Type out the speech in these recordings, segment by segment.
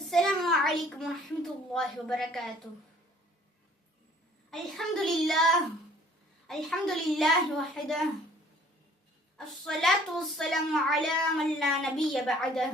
السلام عليكم ورحمة الله وبركاته. الحمد لله وحده، الصلاة والسلام على من لا نبي بعده.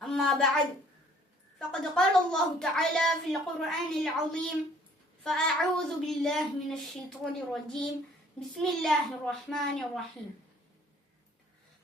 أما بعد، فقد قال الله تعالى في القرآن العظيم: فأعوذ بالله من الشيطان الرجيم، بسم الله الرحمن الرحيم.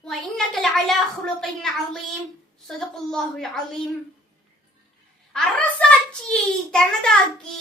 وإنك لعلى خلق عظيم. صدق الله العظيم. அரசாட்சியை தனதாக்கி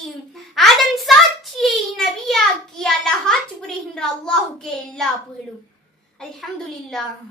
அதன் சாட்சியை நபியாக்கி அல்லாஹ் புரிகின்ற அல்லாஹ்வுக்கே எல்லா புகழும். அல்ஹம்துலில்லாஹ்.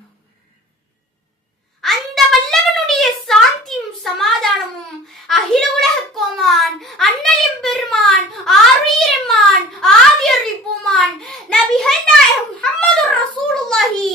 அந்த வல்லவனுடைய சாந்தியும் சமாதானமும் அகில உலக கோமான் அண்ணலின் பெருமான் ஆரியமான் ஆதியரில் பூமான் நபிகள் நாயகம் முஹம்மது ரசூலுல்லாஹி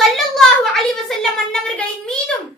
ஸல்லல்லாஹு அலைஹி வஸல்லம் அன்னவர்களின் மீதும்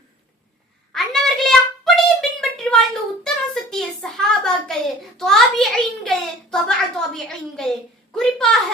அன்னவர்களை அப்படியே பின்பற்றி வாழ்ந்த உத்தம சத்திய சஹாபாக்கள், தாபிஈன்கள், தபஅ-தாபிஈன்கள், குறிப்பாக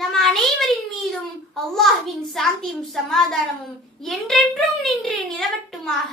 நம் அனைவரின் மீதும் அல்லாஹ்வின் சாந்தியும் சமாதானமும் என்றென்றும் நின்று நிலவட்டுமாக.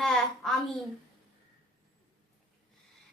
ஆமீன்.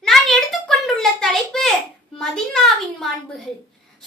நான் எடுத்துக்கொண்டுள்ள தலைப்பு மதீனாவின் மாண்புகள்.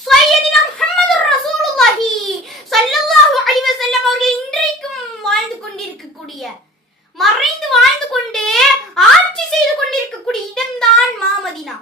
சையதினா முஹம்மது ரசூலுல்லாஹி ஸல்லல்லாஹு அலைஹி வஸல்லம் அவர்கள் இன்றைக்கும் வாழ்ந்து கொண்டிருக்கக்கூடிய, மறைந்து வாழ்ந்து கொண்டு ஆட்சி செய்து கொண்டிருக்கக்கூடிய இடம்தான் மாமதீனா.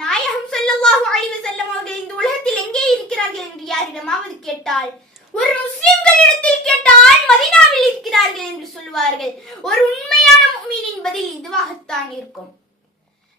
நாயகம் ஸல்லல்லாஹு அலைஹி வஸல்லம் அவர்கள் இந்த உலகத்தில் எங்கே இருக்கிறார்கள் என்று யாரிடமாவது கேட்டால், ஒரு முஸ்லிம்களிடத்தில் கேட்டால் மதீனாவில் இருக்கிறார்கள் என்று சொல்வார்கள். ஒரு உண்மையான முஃமினின் பதில் இதுவாகத்தான் இருக்கும்.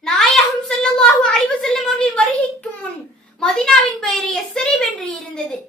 நாயகம் ஸல்லல்லாஹு அலைஹி வஸல்லம் அவர்கள் வருகைக்கு முன் மதீனாவின் பெயர் யஸ்ரிப் என்று இருந்தது.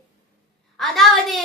அதாவது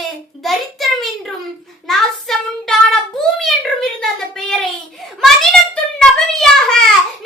தரித்திரம் என்றும் நாசமுண்டான பூமி என்றும் இருந்த அந்த பெயரை மதீனத்துன் நபவியாக,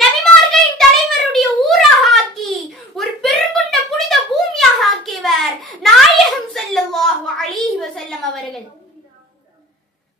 நபிமார்களின் தலைவருடைய ஊராக ஆக்கி ஒரு பெருங்கொண்ட புனித பூமியாக ஆக்கியவர் நாயகம் ஸல்லல்லாஹு அலைஹி வஸல்லம் அவர்கள்.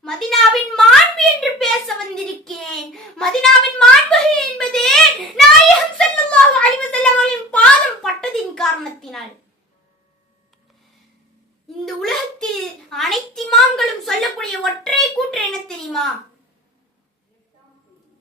மதீனாவின் மாண்பு என்று பேச வந்திருக்கிறேன். மதீனாவின் மாண்புகள் என்பது நாயகம் ஸல்லல்லாஹு அலைஹி வஸல்லம் அவர்களின் பாதம் பட்டதின் காரணத்தினால். இந்த உலகத்தில் அனைத்து இமாம்களும் சொல்லக்கூடிய ஒற்றை கூற்று என்ன தெரியுமா?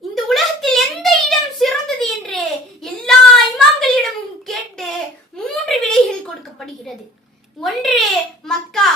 இந்த உலகத்தில் எந்த இடம் சிறந்தது என்று எல்லா இமாம்களிடமும் கேட்டு 3 விடைகள் கொடுக்கப்படுகிறது. ஒன்று மக்கா,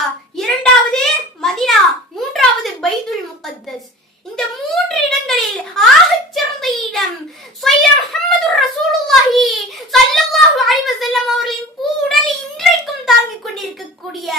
இரண்டாவது மதீனா, மூன்றாவது பைத்துல் முகத்தஸ். இந்த 3 இடங்களில் ஆகச் சிறந்த இடம் சையதுனா முஹம்மது ரசூலுல்லாஹி ஸல்லல்லாஹு அலைஹி வஸல்லம் அவர்களின் பூவுடலை இன்றைக்கும் தாங்கிக் கொண்டிருக்கக்கூடிய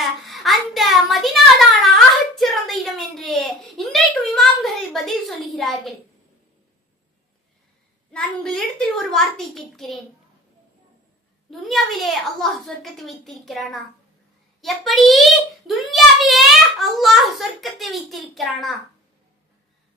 அந்த மதீனா தான் ஆகச் சிறந்த இடம் என்று இன்றைக்கும் இமாம்கள் பதில் சொல்கிறார்கள். நான் உங்களிடத்தில் ஒரு வார்த்தை கேட்கிறேன். துன்யாவிலே அல்லாஹ் சொர்க்கத்தை வைத்திருக்கிறானா? எப்படி துன்யாவிலே அல்லாஹ் சொர்க்கத்தை வைத்திருக்கிறானா?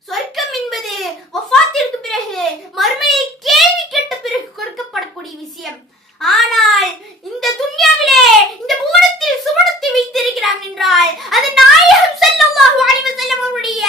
சொர்க்கம் என்பது வஃபாத்திற்கு பிறகு, மறுமையை கேள்வி கேட்ட பிறகு கொடுக்கப்படக்கூடிய விஷயம். ஆனால் இந்த துன்யாவிலே, இந்த பூவனத்தில் சுவனத்தை வைத்திருக்கிறான் என்றால் அது நாயகம் ஸல்லல்லாஹு அலைஹி வஸல்லம் அவருடைய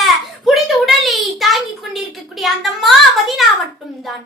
புனித உடலை தாங்கிக் கொண்டிருக்கக்கூடிய அந்த மதீனா மட்டும்தான்.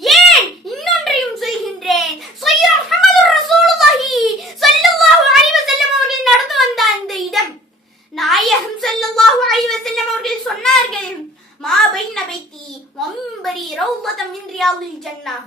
ஏன் இன்னொன்றையும் சொல்கின்றேன். சையதுனா முஹம்மது ரசூலுல்லாஹி ஸல்லல்லாஹு அலைஹி வஸல்லம் அவர்கள் நடந்து வந்த அந்த இடம், நாயகம் ஸல்லல்லாஹு அலைஹி வஸல்லம் அவர்கள் சொன்னார்கள், மா பைன பைத்தி வ மிம்பரி ரௌதத்தம் மின் ரியாதில் ஜன்னah.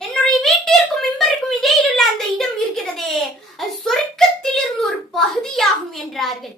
என்னுடைய வீட்டிற்கும் மிம்பருக்கும் இடையில் உள்ள அந்த இடம் இருக்கிறதே, அது சொர்க்கத்தில் இருந்து ஒரு பகுதியாகும் என்றார்கள்.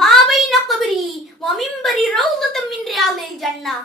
மா பைன கபரி வ மிம்பரி ரௌதத்தம் மின் ரியாதில் ஜன்னah.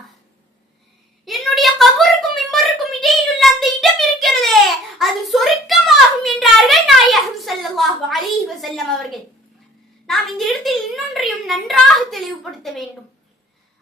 என்னுடைய கபருக்கும் மிம்பருக்கும் இடையில் உள்ள அந்த இடம் இருக்கிறதே, அது சொர்க்கமாகும் என்றார்கள் நாயகம் ஸல்லல்லாஹு அலைஹி வஸல்லம் அவர்கள். நாம் இந்த இடத்தில் இன்னொன்றையும் நன்றாக தெளிவுபடுத்த வேண்டும்.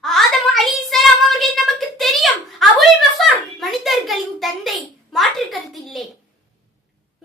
ஆதம் அலைஹிஸ்ஸலாம் அவர்கள் நமக்கு தெரியும், அபுல் பஸர் மனிதர்களின் தந்தை, மாற்று கருத்து இல்லை.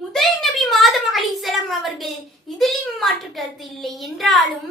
முதல் நபி ஆதம் அலைஹிஸ்ஸலாம் அவர்கள், இதிலும் மாற்று கருத்து இல்லை. என்றாலும்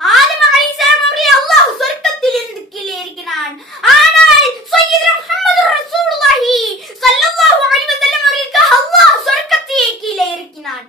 ஆதம் அலைஹிஸ்ஸலாம் அவர்கள் அல்லாஹ் சொர்க்கத்தில் இருந்து கீழே இறக்கினான். ஆனால் சையதுனா முஹம்மது ரசூலுல்லாஹி ஸல்லல்லாஹு அலைஹி வஸல்லம் அவர்களுக்கு அல்லாஹ் சொர்க்கத்தை கீழே இறக்கினான்.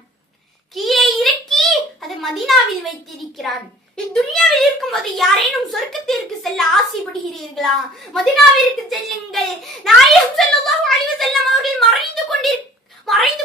கீழே இறக்கி அதை மதீனாவில் வைத்திருக்கிறான். இத்துன்யாவில் இருக்கும்போது யாரேனும் சொர்க்கத்திற்கு செல்ல ஆசைப்படுகிறீர்களா? மதீனாவிற்கு செல்லுங்கள். நாயகம் ஸல்லல்லாஹு அலைஹி வஸல்லம் அவர்கள் மறைந்து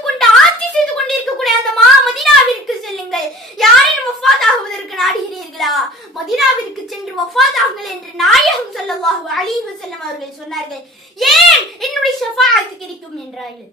கொண்டு ஆட்சி செய்து கொண்டிருக்கக்கூடிய அந்த மதீனாவிற்கு செல்லுங்கள். யாரேனும் வஃபாத் ஆகுவதற்கு நாடுகிறீர்களா? மதீனாவிற்கு சென்று வஃபாத் ஆகுங்கள் என்று நாயகம் ஸல்லல்லாஹு ஸல்லல்லாஹு அலைஹி வஸல்லம் அவர்கள் சொன்னார்கள், ஏன் என்னுடைய ஷஃபாஅத் கிடைக்கும் என்றார்கள்.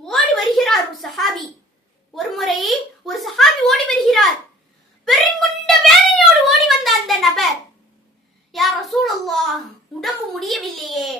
ஓடி வருகிறார் ஒரு சஹாபி. ஒரு முறை ஒரு சஹாபி ஓடி வருகிறார். பெருங்குண்ட வேதனையோடு ஓடி வந்த அந்த நபர், யா ரசூலல்லாஹ், உடம்பு முடியவில்லையே,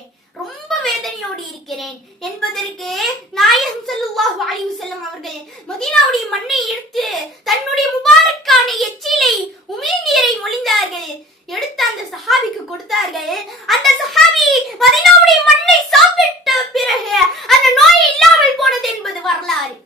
ரொம்ப வேதனையோடு இருக்கிறேன் என்பதற்கு நாயகம் ஸல்லல்லாஹு அலைஹி வஸல்லம் அவர்கள் மதீனாவுடைய மண்ணை எடுத்து தன்னுடைய முபாரக்கான எச்சிலை உமிழ்நீரை மொழிந்தார்கள். எடுத்து அந்த சஹாபிக்கு கொடுத்தார்கள். அந்த சஹாபி மதீனாவுடைய மண்ணை சாப்பிட்ட பிறகு அந்த நோய் இல்லாமல் போனது என்பது வரலாறு.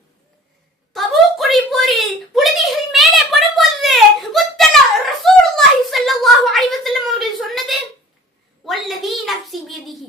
தபூக்குடைய போரில் புழுதிகள் மேலே படும்போது ரசூலுல்லாஹி ஸல்லல்லாஹு அலைஹி வஸல்லம் அவர்கள் சொன்னது, வல்லதி நஃப்ஸி பியதிஹி,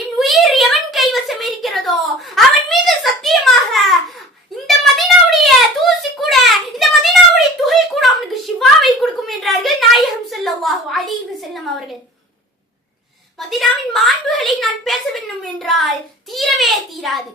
என் உயிர் எவன் கைவசம் இருக்கிறதோ அவன் மீது சத்தியமாக இந்த மதீனாவுடைய தூசி கூட, இந்த மதீனாவுடைய துகள் கூட அவனுக்கு ஷிஃபாவை கொடுக்கும் என்றார்கள் நாயகம் ஸல்லல்லாஹு அலைஹி வஸல்லம் அவர்கள். மதீனாவின் மாண்புகளை நான் பேச வேண்டும் என்றால் தீரவே தீராது.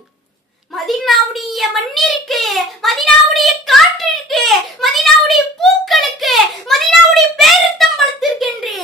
மதீனாவுடைய மண்ணிற்கு, மதீனாவுடைய காற்றிற்கு, மதீனாவுடைய பூக்களுக்கு, மதீனாவுடைய பேரத்தம்பலத்திற்கு என்று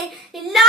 எல்லா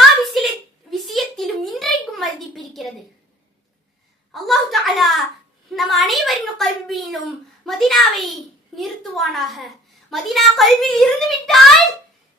விஷயத்திலும் இன்றைக்கும் மதிப்பிருக்கிறது. அல்லாஹ் தஆலா நம் அனைவரின் கல்வியிலும் மதீனாவை நிறுத்துவானாக. மதீனா கல்வியில் இருந்துவிட்டால்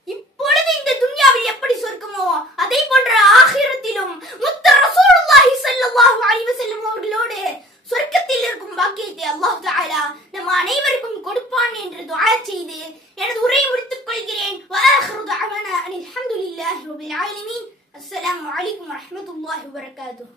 இப்பொழுது இந்த துன்யாவில் எப்படி சொர்க்கமோ அதே போன்ற ஆகிரத்திலும் முத்த ரசூலுல்லாஹி ஸல்லல்லாஹு அலைஹி வஸல்லம் அவர்களோடு சொர்க்கத்தில் இருக்கும் பாக்கியத்தை அல்லாஹ் தஆலா நம் அனைவருக்கும் கொடுப்பான் என்று துஆ செய்து எனது உரையை முடித்துக் கொள்கிறேன். வஆஹிரு தஅவானா அல்ஹம்துலில்லாஹி ரப்பில் ஆலமீன். அஸ்ஸலாமு அலைக்கும் வரஹ்மத்துல்லாஹி வபரகாத்துஹு.